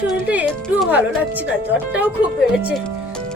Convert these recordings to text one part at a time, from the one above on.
শরীরটা একটুও ভালো লাগছে না, জ্বরটাও খুব বেড়েছে।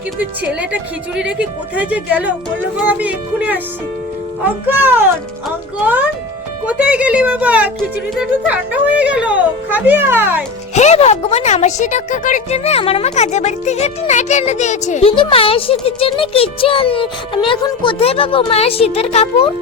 কিন্তু ছেলেটা খিচুড়ি রেখে কোথায় যে গেল, বললো মা আমি এক্ষুনি আসছি। অঙ্কন, অঙ্কন, কোথায় গেলি বাবা? খিচুড়িটা তো ঠান্ডা হয়ে গেল, খাবি আয়। হে ভগবান, আমার শীত রক্ষা করার জন্য আমার মা কাজের বাড়ি থেকে একটা নাইটি এনে দিয়েছে, কিন্তু মায়ের শীতের জন্য কিচ্ছু আনেনি। আমি এখন কোথায় পাবো মায়ের শীতের কাপড়?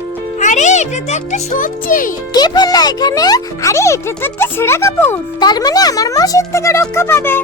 আরে এটা তো একটা সবজি, কে ফেললো এখানে? আরে এটা তো একটা ছেঁড়া কাপড়, তার মানে আমার মা শীত থেকে রক্ষা পাবে।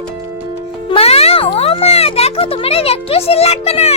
মা, ও মা, দেখো তোমার এই একটু শীত লাগবে না।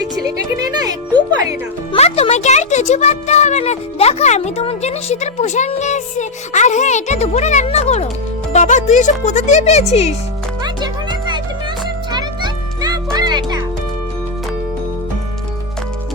এই ছেলেটাকে নিয়ে না একটু পারি না। মা তোমাকে আর কিছু পারতে হবে না, দেখো আমি তোমার জন্য শীতের পোশাক নিয়ে এসেছি। আর হ্যাঁ, এটা দুপুরে রান্না করো। বাবা তুই এসব কোথা দিয়ে পেয়েছিস? মা যেখানে পাই তুমি ওসব ছাড়ো তো, না পড়ো এটা।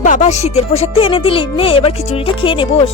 বাবা শীতের পোশাক তো এনে দিলি, নে এবার খিচুড়িটা খেয়ে নে, বস।